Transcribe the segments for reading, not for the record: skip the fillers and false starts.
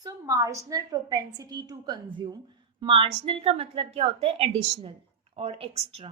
So marginal propensity to consume, marginal का मतलब क्या होता है? एडिशनल और एक्स्ट्रा।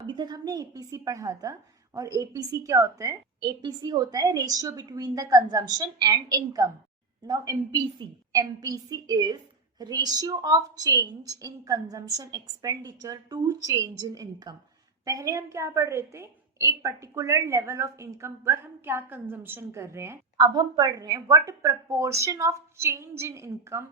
अभी तक हमने एपीसी पढ़ा था, और एपीसी क्या होता है? एपीसी होता है ratio between the consumption and income. Now MPC is ratio of change in consumption expenditure to change in income. पहले हम क्या पढ़ रहे थे? एक पर्टिकुलर लेवल ऑफ इनकम पर हम क्या कंजम्पशन कर रहे हैं। अब हम पढ़ रहे हैं what proportion of change in income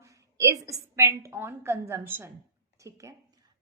is spent on consumption. ठीक है,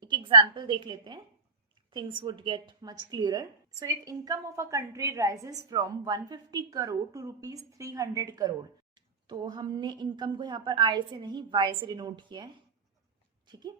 एक एग्जांपल देख लेते हैं, things would get much clearer. So if income of a country rises from 150 crore to rupees 300 crore, तो हमने इनकम को यहाँ पर आई से नहीं वाई से डिनोट किया है, ठीक है।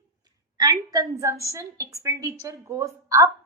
And consumption expenditure goes up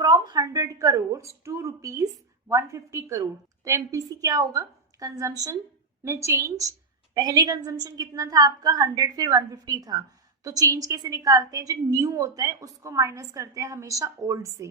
from 100 crore to rupees 150 crore, तो एमपीसी क्या होगा? कंजम्पशन में चेंज। पहले कंजम्पशन कितना था आपका? 100, फिर 150 था। तो चेंज कैसे निकालते हैं? जो न्यू होता है उसको माइनस करते हैं हमेशा ओल्ड से।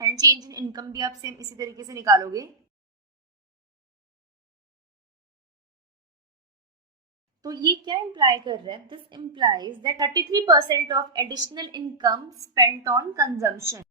एंड चेंज इन इनकम भी आप सेम इसी तरीके से निकालोगे। तो ये क्या इम्प्लाई कर रहा है? This implies that 33% of additional income spent on consumption.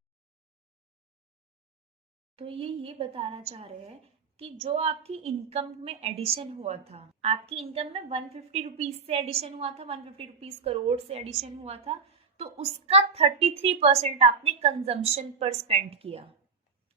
तो ये बताना चाह रहे हैं कि जो आपकी इनकम में एडिशन हुआ था, आपकी इनकम में 150 रुपीज से एडिशन हुआ था, 150 रुपीज करोड़ से एडिशन हुआ था, तो उसका 33% आपने कंजम्पशन पर स्पेंड किया।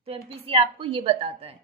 तो एमपीसी आपको ये बताता है।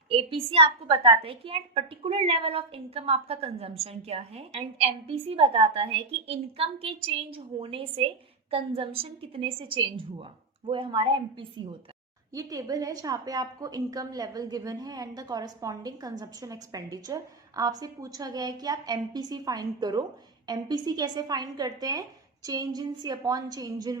एपीसी आपको बताता है कि at particular level of income आपका कंजम्पशन क्या है, एंड एमपीसी बताता है कि इनकम के चेंज होने से कंजम्पशन कितने से चेंज हुआ, वो हमारा एमपीसी होता है। ये टेबल है जहाँ पे आपको इनकम लेवल गिवन है and the corresponding consumption expenditure. आपसे पूछा गया है कि आप एमपीसी फाइंड करो। एमपीसी कैसे फाइंड करते हैं? Change in C upon change in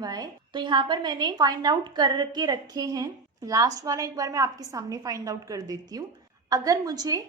Y. तो यहाँ पर मैंने फाइंड आउट करके रखे हैं। लास्ट वाला एक बार मैं आपके सामने फाइंड आउट कर देती हूँ। अगर मुझे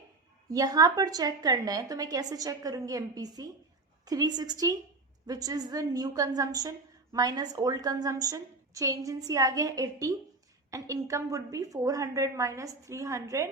यहाँ पर चेक करना है तो मैं कैसे चेक करूंगी? MPC 360 which is the new consumption minus old consumption, change in C आ गया 80, and income would be 400 minus 300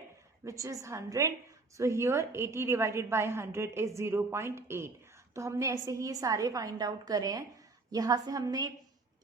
which is 100. So here 80 divided by 100 is 0.8. तो हमने ऐसे ही ये सारे फाइंड आउट करे हैं। यहाँ से हमने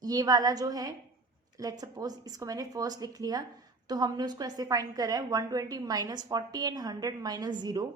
ये वाला जो है, लेट सपोज इसको मैंने फर्स्ट लिख लिया, तो हमने उसको ऐसे फाइंड करा है 120 माइनस 40 एंड 100 माइनस 0।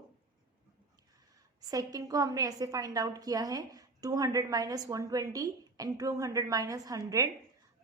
सेकेंड को हमने ऐसे फाइंड आउट किया है 200 minus 120 and 200 minus 100।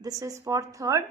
This is for third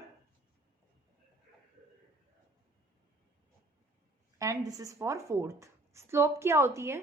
and this is for fourth. Slope क्या होती है?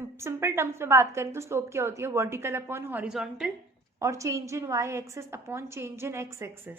सिंपल टर्म्स में बात करें तो स्लोप क्या होती है? वर्टिकल अपॉन हॉरिजॉन्टल, और change in Y axis upon change in X axis.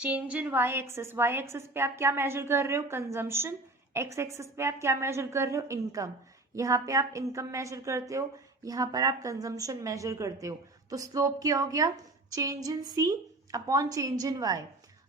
Change in Y axis पे आप क्या मेजर कर रहे हो? कंजम्पशन। एक्स एक्सिस पे आप क्या मेजर कर रहे हो? इनकम। यहाँ पे आप इनकम मेजर करते हो, यहाँ पर आप कंजम्पशन मेजर करते हो। तो स्लोप क्या हो गया? Change in C upon change in Y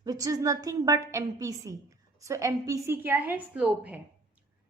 which is nothing but MPC. So MPC क्या है? स्लोप है।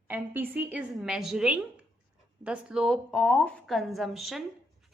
MPC is measuring the slope of consumption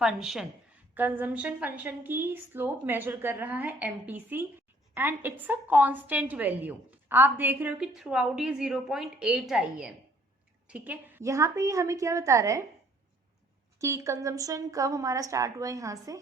function. Consumption function की slope measure कर रहा है MPC and it's a constant value. आप देख रहे हो कि थ्रू आउट ये 0.8 आई है, ठीक है। यहाँ पे ये हमें क्या बता रहा है कि कंजम्पशन कब हमारा स्टार्ट हुआ है यहाँ से।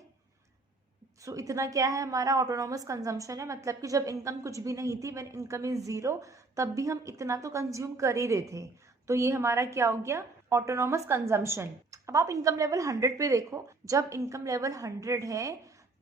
सो इतना क्या है? हमारा ऑटोनॉमस कंजम्पशन है, मतलब कि जब इनकम कुछ भी नहीं थी, व्हेन इनकम इज जीरो, तब भी हम इतना तो कंज्यूम कर ही रहे थे। तो ये हमारा क्या हो गया? Autonomous consumption. अब आप इनकम लेवल 100 पे देखो, जब इनकम लेवल 100 है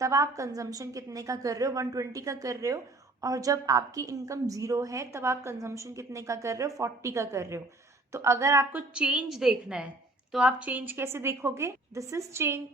तब आप कंजम्पशन कितने का कर रहे हो? 120 का कर रहे हो। और जब आपकी इनकम जीरो है तब आप कंजम्पशन कितने का कर रहे हो? 40 का कर रहे हो। तो अगर आपको चेंज देखना है तो आप चेंज कैसे देखोगे? This is change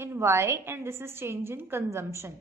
in Y and this is change in consumption,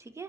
ठीक है।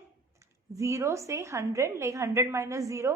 0 से 100, लाइक 100 माइनस 0,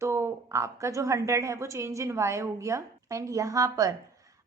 तो आपका जो 100 है वो चेंज इन Y हो गया। एंड यहाँ पर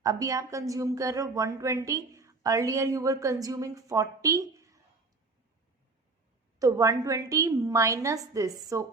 अभी आप कंज्यूम कर रहे हो 120, अर्लियर यू वर कंज्यूमिंग 40, तो 120 minus this, so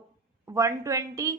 120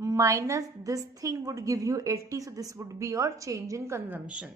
minus this thing would give you 80, so this would be your change in consumption.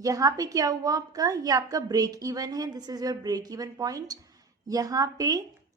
यहाँ पे क्या हुआ आपका? ये आपका ब्रेक इवन है, this is your break even point. यहाँ पे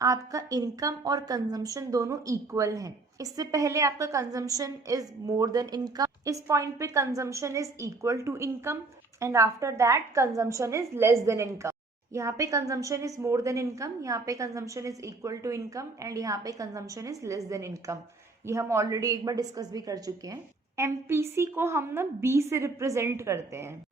आपका इनकम और कंजम्पशन दोनों इक्वल हैं, इससे पहले आपका consumption is more than income, इस पॉइंट पे consumption is equal to income, and after that consumption is less than income. यहाँ पे consumption is more than income, यहाँ पे consumption is equal to income, and यहाँ पे consumption is less than income. ये हम ऑलरेडी एक बार डिस्कस भी कर चुके हैं। एमपीसी को हम ना बी से रिप्रेजेंट करते हैं।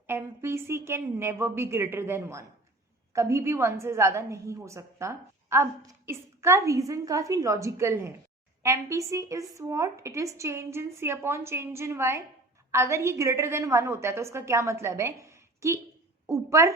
MPC can never be greater than 1, कभी भी 1 से ज्यादा नहीं हो सकता। अब इसका रीजन काफी लॉजिकल है। MPC is what? It is change in C upon change in Y. अगर ये ग्रेटर देन 1 होता है तो इसका क्या मतलब है कि ऊपर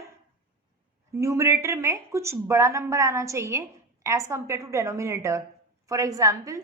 न्यूमरेटर में कुछ बड़ा नंबर आना चाहिए as compare to denominator. For example,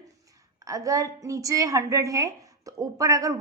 अगर नीचे 100 है तो ऊपर अगर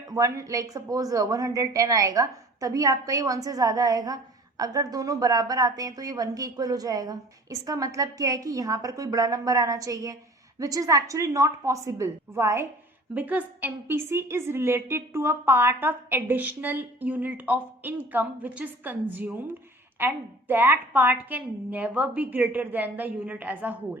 1 लाइक सपोज 110 आएगा, तभी आपका ये 1 से ज़्यादा आएगा। अगर दोनों बराबर आते हैं तो ये 1 के इक्वल हो जाएगा। इसका मतलब क्या है कि यहाँ पर कोई बड़ा नंबर आना चाहिए, which is actually not possible. Why? Because MPC is related to a part of additional unit of income which is consumed, and that part can never be greater than the unit as a whole.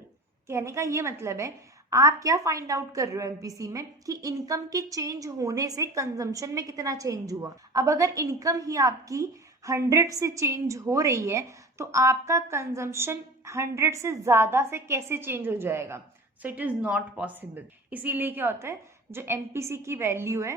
कहने का ये मतलब है, आप क्या find out कर रहे हो एमपीसी में कि इनकम के चेंज होने से कंजम्पशन में कितना चेंज हुआ। अब अगर इनकम ही आपकी 100 से चेंज हो रही है तो आपका कंजम्पशन 100 से ज़्यादा से कैसे चेंज हो जाएगा? So it is not possible. इसीलिए क्या होता है, जो एमपीसी की वैल्यू है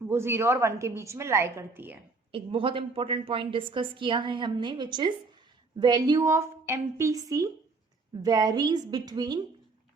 वो 0 और 1 के बीच में लाई करती है। एक बहुत इंपॉर्टेंट पॉइंट डिस्कस किया है हमने, which is value of MPC varies between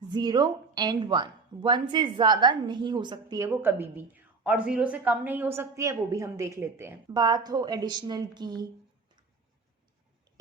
0 and 1। 1 से ज़्यादा नहीं हो सकती है वो कभी भी, और 0 से कम नहीं हो सकती है, वो भी हम देख लेते हैं। बात हो एडिशनल की,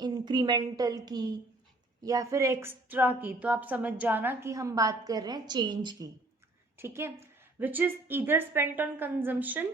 इंक्रीमेंटल की, या फिर एक्स्ट्रा की, तो आप समझ जाना कि हम बात कर रहे हैं चेंज की। ठीक है, which is either spent on consumption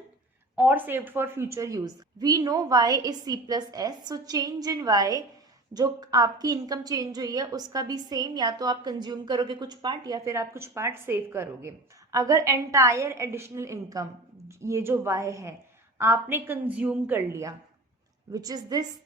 और saved for future use. We know y is c+s, so change in y, जो आपकी इनकम चेंज हुई है उसका भी सेम, या तो आप कंज्यूम करोगे कुछ पार्ट या फिर आप कुछ पार्ट सेव करोगे। अगर एंटायर एडिशनल इनकम, ये जो y है, आपने कंज्यूम कर लिया, विच इज दिस,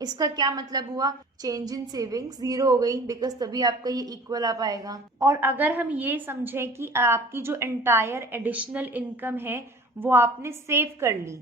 इसका क्या मतलब हुआ? चेंज इन सेविंग्स 0 हो गई, बिकॉज तभी आपका ये इक्वल आ पाएगा। और अगर हम ये समझें कि आपकी जो एंटायर एडिशनल इनकम है वो आपने सेव कर ली,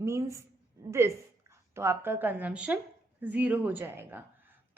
मीन्स दिस, तो आपका कंजम्पशन 0 हो जाएगा।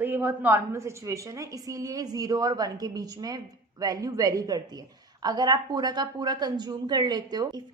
तो ये बहुत नॉर्मल सिचुएशन है, इसीलिए 0 और 1 के बीच में वैल्यू वेरी करती है। अगर आप पूरा का पूरा कंज्यूम कर लेते हो, इफ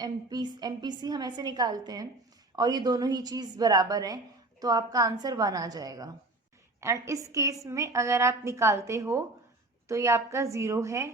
एमपीसी हम ऐसे निकालते हैं और ये दोनों ही चीज़ बराबर हैं, तो आपका आंसर 1 आ जाएगा। एंड इस केस में अगर आप निकालते हो तो ये आपका 0 है,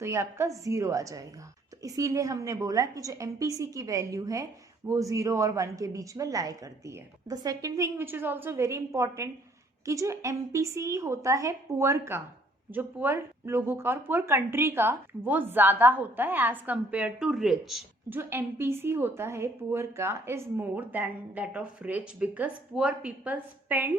तो ये आपका 0 आ जाएगा। तो इसीलिए हमने बोला कि जो एमपीसी की वैल्यू है वो 0 और 1 के बीच में लाई करती है। The second thing which is also very important, कि जो एमपीसी होता है पुअर का, जो पुअर लोगों का और पुअर कंट्री का, वो ज्यादा होता है एज कंपेयर टू रिच। जो एमपीसी होता है पुअर का is more than that of rich, because poor people spend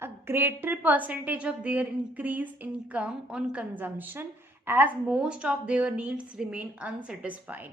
a greater percentage of their increase income on consumption as most of their needs remain unsatisfied.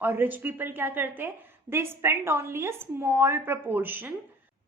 और rich people क्या करते हैं? They spend only a small proportion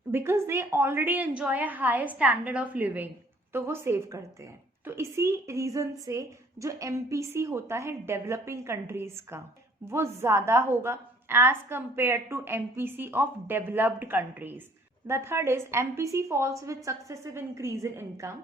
because they already enjoy a high standard of living, तो वो save करते हैं। तो इसी रीजन से जो एमपीसी होता है डेवलपिंग कंट्रीज का, वो ज्यादा होगा as compare to MPC of developed countries. The third is MPC falls with successive increase in income.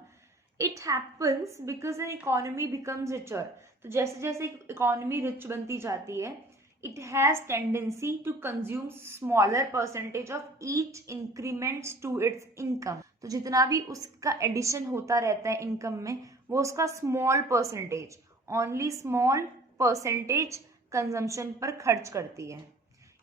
It happens because an economy becomes richer. तो जैसे जैसे इकोनॉमी रिच बनती जाती है, it has tendency to consume smaller percentage of each increments to its income। तो जितना भी उसका एडिशन होता रहता है इनकम में, वो उसका small percentage, only small percentage consumption पर खर्च करती है।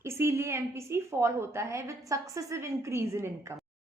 इसीलिए एमपीसी फॉल होता है with successive increase in income.